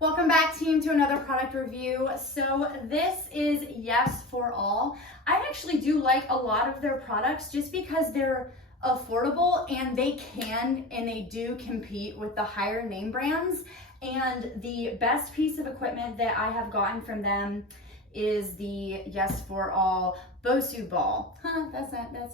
Welcome back, team, to another product review. So this is Yes for All. I actually do like a lot of their products just because they're affordable and they do compete with the higher name brands. And the best piece of equipment that I have gotten from them is the Yes for All Bosu Ball. That sounded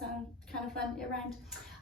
kind of fun, it rhymed.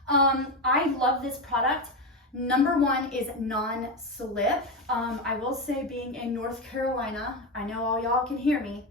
I love this product. Number one is non-slip. I will say, being in North Carolina, I know all y'all can hear me,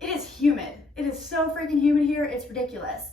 it is humid. It is so freaking humid here, it's ridiculous.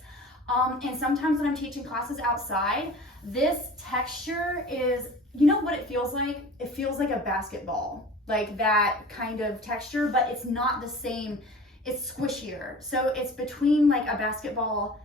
And sometimes when I'm teaching classes outside, this texture is, you know what it feels like? It feels like a basketball, like that kind of texture, but it's not the same, it's squishier. So it's between like a basketball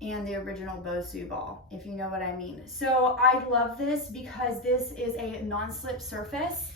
and the original Bosu ball, if you know what I mean. So I love this because this is a non-slip surface.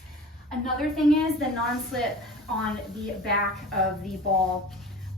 Another thing is the non-slip on the back of the ball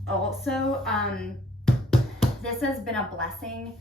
also. This has been a blessing,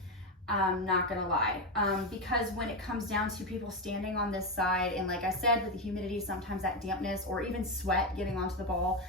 not gonna lie, because when it comes down to people standing on this side, and like I said, with the humidity, sometimes that dampness or even sweat getting onto the ball,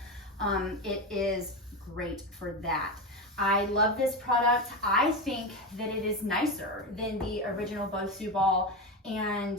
it is great for that. I love this product. I think that it is nicer than the original Bosu ball. And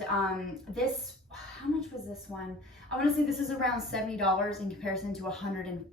this, how much was this one? I want to say this is around $70 in comparison to $150.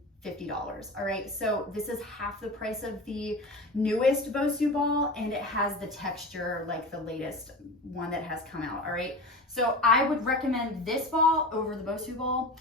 All right, so this is half the price of the newest Bosu ball, and it has the texture like the latest one that has come out. All right, so I would recommend this ball over the Bosu ball.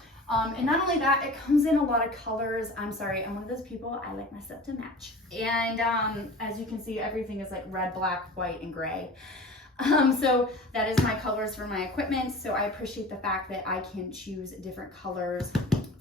And not only that, it comes in a lot of colors. I'm sorry, I'm one of those people, I like my stuff to match. And as you can see, everything is like red, black, white, and gray. So that is my colors for my equipment. So I appreciate the fact that I can choose different colors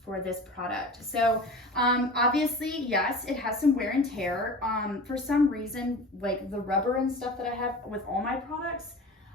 for this product. So obviously, yes, it has some wear and tear. For some reason, like the rubber and stuff that I have with all my products,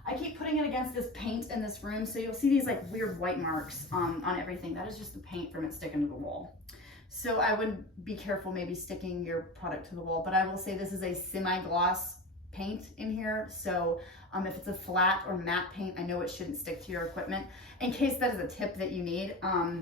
I keep putting it against this paint in this room, so you'll see these like weird white marks on everything. That is just the paint from it sticking to the wall. So I would be careful maybe sticking your product to the wall, but I will say this is a semi-gloss paint in here. So if it's a flat or matte paint, I know it shouldn't stick to your equipment. In case that is a tip that you need, a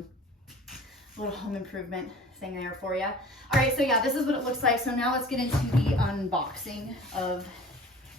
little home improvement thing there for you. All right, so yeah, this is what it looks like. So now let's get into the unboxing of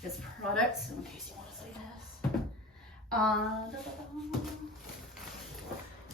this product. So in case you want to see this.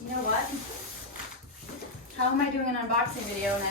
You know what? How am I doing an unboxing video and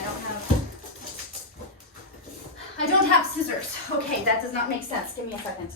I don't have scissors. Okay, that does not make sense. Give me a second.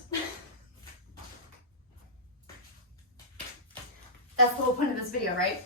That's the whole point of this video, right?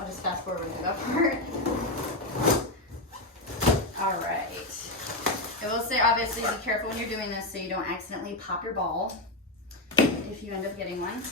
I'll just fast forward to that part. All right. I will say, obviously, be careful when you're doing this so you don't accidentally pop your ball if you end up getting one.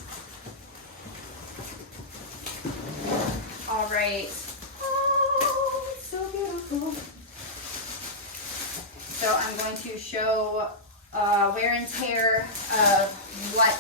All right. Oh, it's so beautiful. So I'm going to show wear and tear of what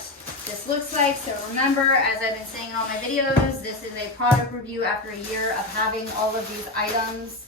this looks like. So remember, as I've been saying in all my videos, this is a product review after a year of having all of these items.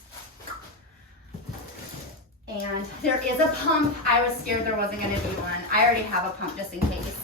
And there is a pump. I was scared there wasn't going to be one. I already have a pump just in case.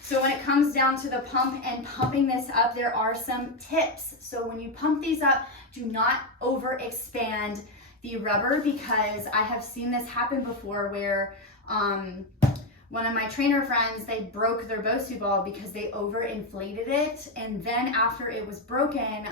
So when it comes down to the pump and pumping this up, there are some tips. So when you pump these up, do not overexpand the rubber, because I have seen this happen before where one of my trainer friends, they broke their Bosu ball because they overinflated it. And then after it was broken,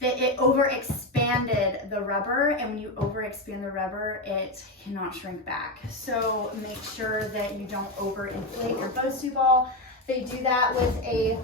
it overexpanded the rubber, and when you overexpand the rubber, it cannot shrink back. So make sure that you don't overinflate your Bosu ball. They do that with a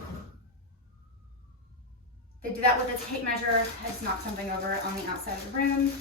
tape measure. I just knocked something over on the outside of the room.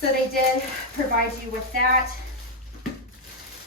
So they did provide you with that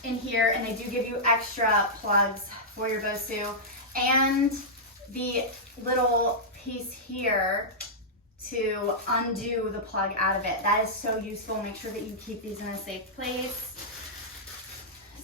in here, and they do give you extra plugs for your Bosu, and the little piece here to undo the plug out of it. That is so useful. Make sure that you keep these in a safe place.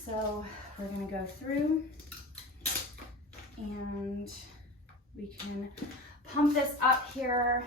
So we're gonna go through and we can pump this up here.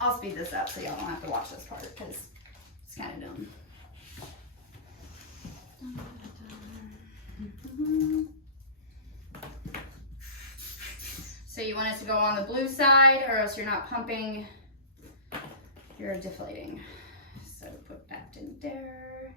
I'll speed this up so y'all don't have to watch this part because it's kind of dumb. So you want it to go on the blue side or else you're not pumping, you're deflating. So put that in there.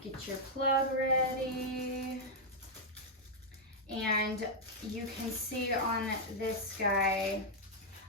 Get your plug ready. And you can see on this guy,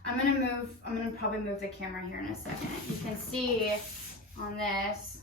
I'm gonna probably move the camera here in a second. You can see on this,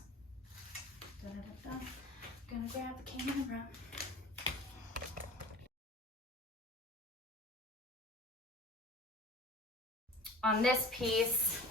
gonna grab the camera. On this piece,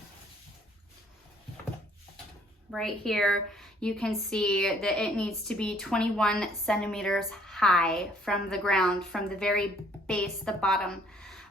right here, you can see that it needs to be 21 centimeters high from the ground, from the very base, the bottom,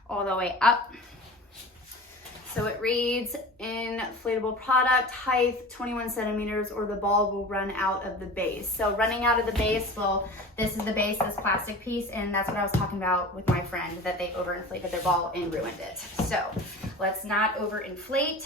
all the way up. So it reads, inflatable product, height 21 centimeters, or the ball will run out of the base. So running out of the base, well, this is the base, this plastic piece, and that's what I was talking about with my friend, that they overinflated their ball and ruined it. So let's not overinflate.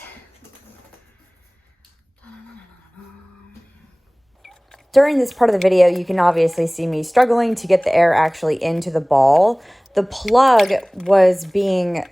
During this part of the video, you can obviously see me struggling to get the air actually into the ball. The plug was being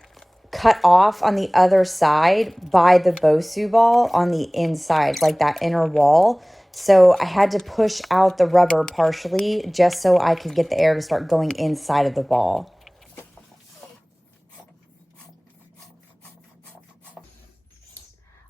cut off on the other side by the Bosu ball on the inside, like that inner wall. So I had to push out the rubber partially just so I could get the air to start going inside of the ball.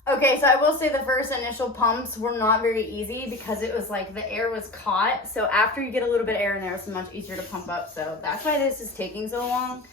Okay, so I will say the first initial pumps were not very easy because it was like the air was caught. So after you get a little bit of air in there, it's much easier to pump up. So that's why this is taking so long.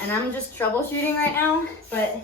And I'm just troubleshooting right now. But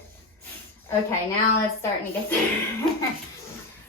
okay, now it's starting to get there.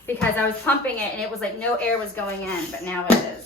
Because I was pumping it and it was like no air was going in, but now it is.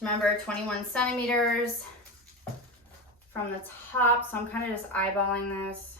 Remember, 21 centimeters from the top, so I'm kind of just eyeballing this.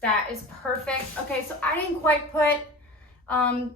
That is perfect. Okay, so I didn't quite put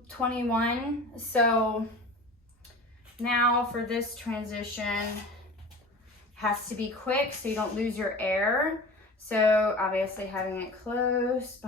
21, so now for this transition, has to be quick so you don't lose your air. So obviously having it close.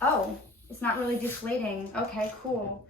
Oh, it's not really deflating. Okay, cool.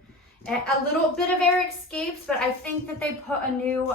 A little bit of air escapes, but I think that they put a new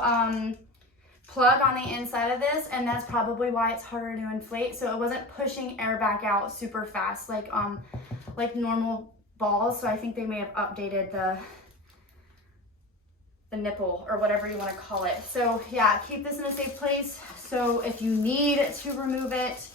plug on the inside of this, and that's probably why it's harder to inflate. So it wasn't pushing air back out super fast like normal balls. So I think they may have updated the nipple or whatever you want to call it. So yeah, keep this in a safe place. So if you need to remove it,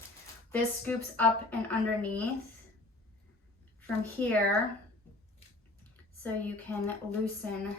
this scoops up and underneath from here, so you can loosen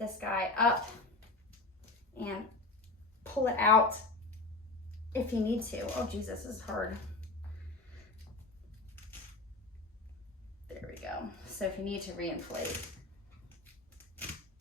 this guy up and pull it out if you need to. Oh Jesus, this is hard. There we go. So if you need to reinflate.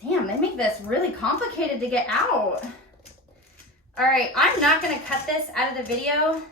Damn, they make this really complicated to get out. All right, I'm not gonna cut this out of the video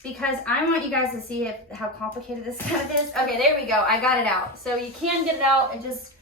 because I want you guys to see how complicated this kind of is. Okay, there we go. I got it out. So you can get it out and just,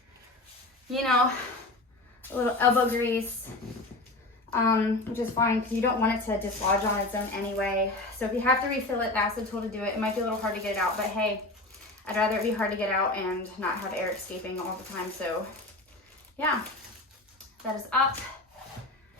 you know, a little elbow grease, which is fine because you don't want it to dislodge on its own anyway. So if you have to refill it, that's the tool to do it. It might be a little hard to get it out, but hey, I'd rather it be hard to get out and not have air escaping all the time. So yeah, that is up.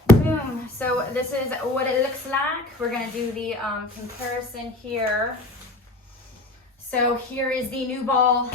Boom. So this is what it looks like. We're gonna do the comparison here. So here is the new ball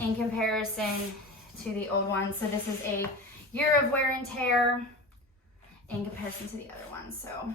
in comparison to the old one. So this is a year of wear and tear in comparison to the other one. So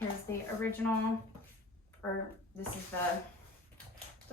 here's the original, or this is the,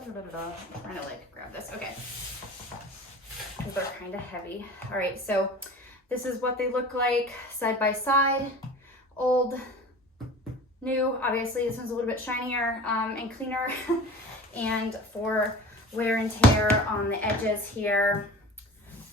I'm trying to like grab this, okay. Because they're kind of heavy. All right, so this is what they look like side by side. Old, new. Obviously, this one's a little bit shinier and cleaner. And for wear and tear on the edges here,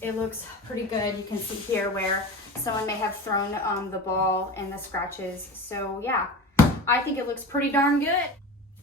it looks pretty good. You can see here where someone may have thrown the ball and the scratches. So yeah, I think it looks pretty darn good.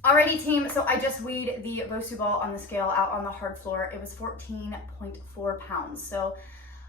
Alrighty team, so I just weighed the Bosu Ball on the scale out on the hard floor. It was 14.4 pounds, so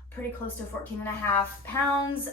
pretty close to 14.5 pounds.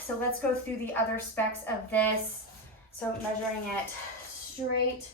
So let's go through the other specs of this. So measuring it straight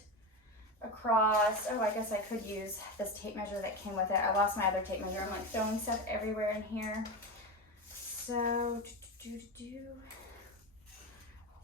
across. Oh, I guess I could use this tape measure that came with it. I lost my other tape measure. I'm like throwing stuff everywhere in here. So,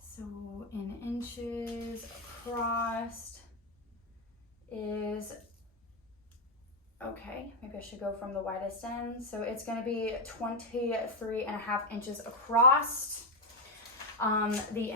so in inches across is, okay, maybe I should go from the widest end. So it's gonna be 23.5 inches across. The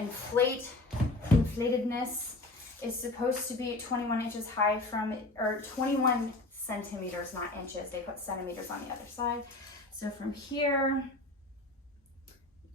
inflatedness is supposed to be 21 inches high from, or 21 centimeters, not inches. They put centimeters on the other side. So from here,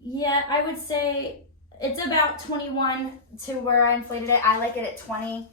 yeah, I would say it's about 21 to where I inflated it. I like it at 20.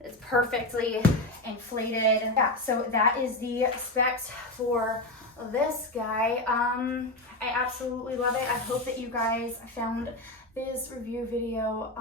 It's perfectly inflated. Yeah, so that is the specs for this guy. I absolutely love it. I hope that you guys found this review video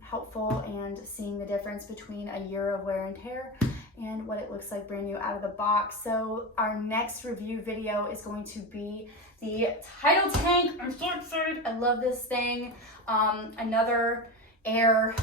helpful and seeing the difference between a year of wear and tear and what it looks like brand new out of the box. So our next review video is going to be the Tidal Tank. I'm so excited. I love this thing. Another air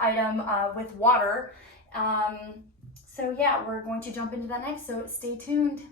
item with water. So yeah, we're going to jump into that next, so stay tuned.